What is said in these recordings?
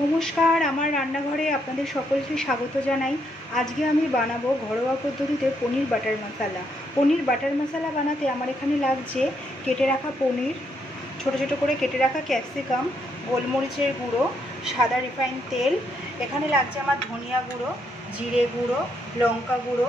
নমস্কার, আমার রান্নাঘরে আপনাদের সকলকে স্বাগত জানাই। আজকে আমি বানাবো ঘরোয়া পদ্ধতিতে পনির বাটার মশলা। পনির বাটার মশলা বানাতে আমার এখানে লাগছে কেটে রাখা পনির, ছোট ছোট করে কেটে রাখা ক্যাপসিকাম, গোলমরিচের গুঁড়ো, সাদা রিফাইন তেল। এখানে লাগছে আমার ধনিয়া গুঁড়ো, জিরে গুঁড়ো, লঙ্কা গুঁড়ো,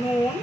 নুন,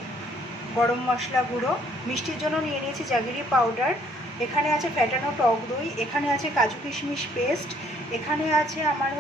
গরম মশলা গুঁড়ো, মিষ্টির জন্য নিয়ে নিয়েছি জাগিরি পাউডার। এখানে আছে ফ্যাটানো টক দই, এখানে আছে কাজু কিশমিশ পেস্ট, এখানে আছে আমার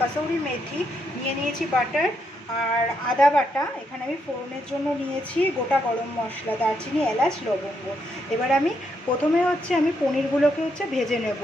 কসৌরি মেথি, নিয়ে নিয়েছি বাটার আর আদা বাটা। এখানে আমি ফোড়নের জন্য নিয়েছি গোটা গরম মশলা, দারচিনি, এলাচ, লবঙ্গ। এবার আমি প্রথমে আমি পনিরগুলোকে ভেজে নেব।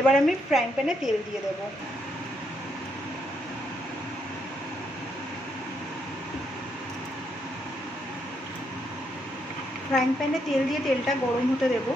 এবার আমি ফ্রাইং প্যানে তেল দিয়ে দেবো। ফ্রাইং প্যানে তেল দিয়ে তেলটা গরম হতে দেবো।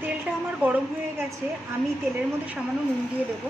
তেলটা আমার গরম হয়ে গেছে, আমি তেলের মধ্যে সামান্য নুন দিয়ে দেবো।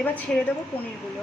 এবার ছেড়ে দেবো পনিরগুলো।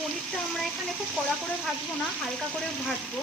পনিরটা আমরা এখানে খুব কড়া করে ভাজবো না, হালকা করে ভাজবো।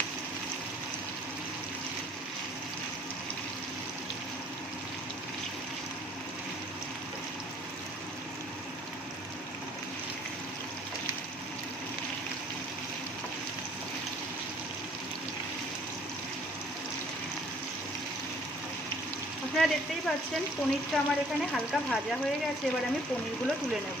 আপনারা দেখতেই পাচ্ছেন পনিরটা আমার এখানে হালকা ভাজা হয়ে গেছে। এবার আমি পনিরগুলো তুলে নেব।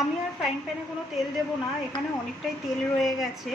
আমি আর ফ্রাইং প্যানে কোনো তেল দেব না, এখানে অনেকটাই তেল রয়ে গেছে।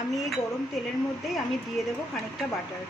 আমি এই গরম তেলের মধ্যেই আমি দিয়ে দেবো খানিকটা বাটার।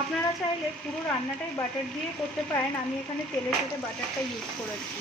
আপনারা চাইলে পুরো রান্নাটাই বাটার দিয়ে করতে পারেন, আমি এখানে তেলের সাথে বাটারটা ইউজ করেছি।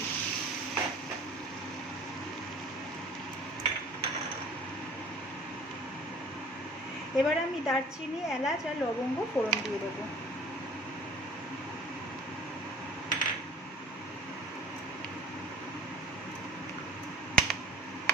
এবার আমি দারচিনি, এলাচ আর লবঙ্গ ফোড়ন দিয়ে দেবো।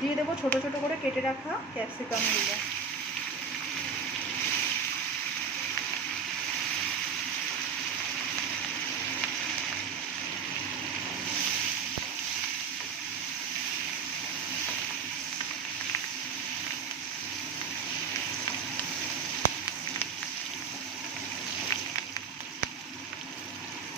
দিয়ে দেবো ছোট ছোট করে কেটে রাখা ক্যাপসিকামগুলো।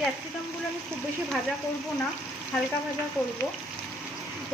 ক্যাপসিকামগুলো আমি খুব বেশি ভাজা করব না, হালকা ভাজা করব।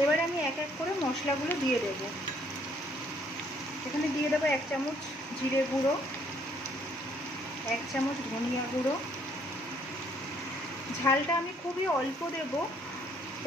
এবার আমি এক এক করে মশলাগুলো দিয়ে দেব। এখানে দিয়ে দেবো 1 চামচ জিরে গুঁড়ো, 1 চামচ ধনিয়া গুঁড়ো। ঝালটা আমি খুবই অল্প দেব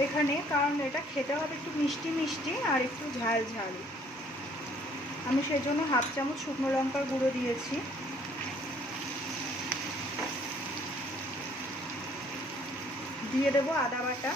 এখানে, কারণ এটা খেতে হবে একটু মিষ্টি মিষ্টি আর একটু ঝাল ঝাল। আমি সেই জন্য 1/2 চামচ শুকনো লঙ্কার গুঁড়ো দিয়েছি। দিয়ে দেবো আদা বাটা,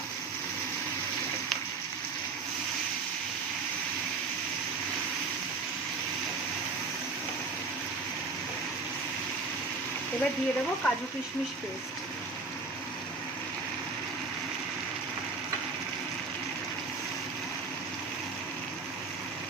এবার দিয়ে দেবো কাজু কিশমিশ পেস্ট।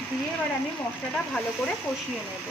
দিয়ে এবার আমি মশলাটা ভালো করে কষিয়ে নেব।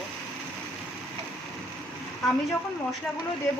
আমি যখন মশলাগুলো দেব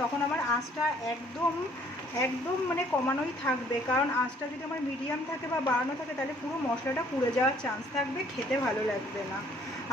তখন আমার আঁচটা একদম একদম মানে কমানোই থাকবে, কারণ আঁচটা যদি আমার মিডিয়াম থাকে বা বাড়ানো থাকে তাহলে পুরো মশলাটা পুড়ে যাওয়ার চান্স থাকবে, খেতে ভালো লাগবে না।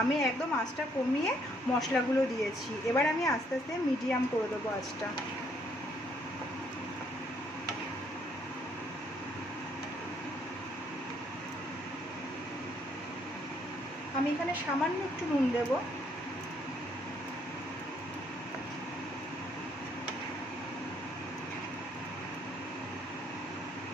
আমি একদম আঁচটা কমিয়ে মশলাগুলো দিয়েছি। এবার আমি আস্তে আস্তে মিডিয়াম করে দেবো আঁচটা। আমি এখানে সামান্য একটু নুন দেবো।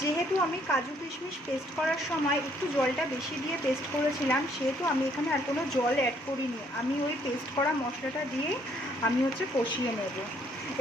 যেহেতু আমি কাজু কিশমিশ পেস্ট করার সময় একটু জলটা বেশি দিয়ে পেস্ট করেছিলাম, সেহেতু আমি এখানে আর কোনো জল অ্যাড করিনি। আমি ওই পেস্ট করা মশলাটা দিয়েই আমি কষিয়ে নেব।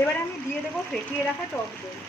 এবার আমি দিয়ে দেবো ফেটিয়ে রাখা টক দই।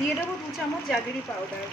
দিয়ে দেবো 2 চামচ জাগেরি পাউডার।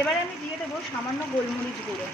এবারে আমি দিয়ে দেবো সামান্য গোলমরিচ গুঁড়ো।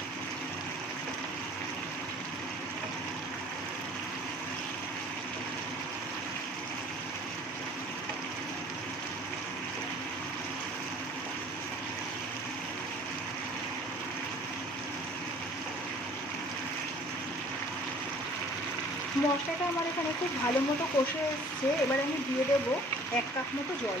মশলাটা আমার এখানে খুব ভালো মতো কষে এসছে। এবার আমি দিয়ে দেবো 1 কাপ মতো জল।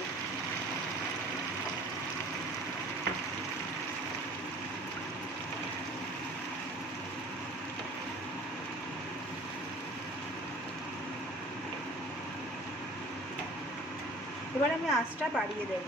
এবার আমি আঁচটা বাড়িয়ে দেব।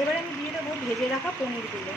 এবার আমি দিয়ে দেবো ভেজে রাখা পনিরগুলো।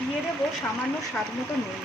দিয়ে দেবো সামান্য স্বাদ মতো নুন।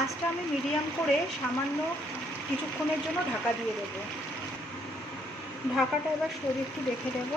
আঁচটা আমি মিডিয়াম করে সামান্য কিছুক্ষণের জন্য ঢাকা দিয়ে দেবো। ঢাকাটা এবার সরিয়ে একটু দেখে দেব।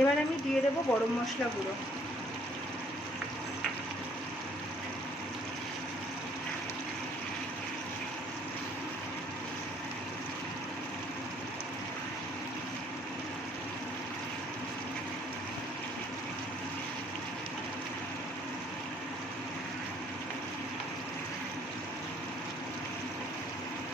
এবার আমি দিয়ে দেবো গরম মশলা গুঁড়ো।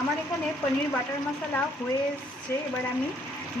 আমার এখানে পনির বাটার মশলা হয়ে এসছে। এবার আমি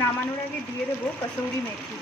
নামানোর আগে দিয়ে দেবো কসুরি মেথি।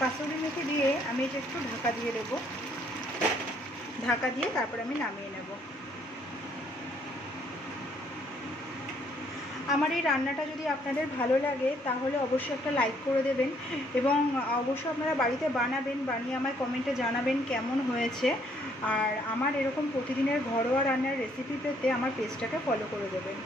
কসুরি মেথি দিয়ে আমি এটা একটু ঢাকা দিয়ে দেবো। ঢাকা দিয়ে তারপর আমি নামিয়ে নেব। আমার এই রান্নাটা যদি আপনাদের ভালো লাগে তাহলে অবশ্যই একটা লাইক করে দেবেন এবং অবশ্যই আপনারা বাড়িতে বানাবেন, বানিয়ে আমায় কমেন্টে জানাবেন কেমন হয়েছে। আর আমার এরকম প্রতিদিনের ঘরোয়া রান্নার রেসিপি পেতে আমার পেজটাকে ফলো করে দেবেন।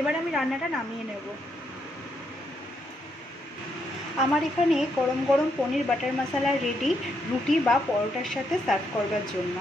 এবার আমি রান্নাটা নামিয়ে নেব। আমার এখানে গরম গরম পনির বাটার মশলা রেডি রুটি বা পরোটার সাথে সার্ভ করবার জন্য।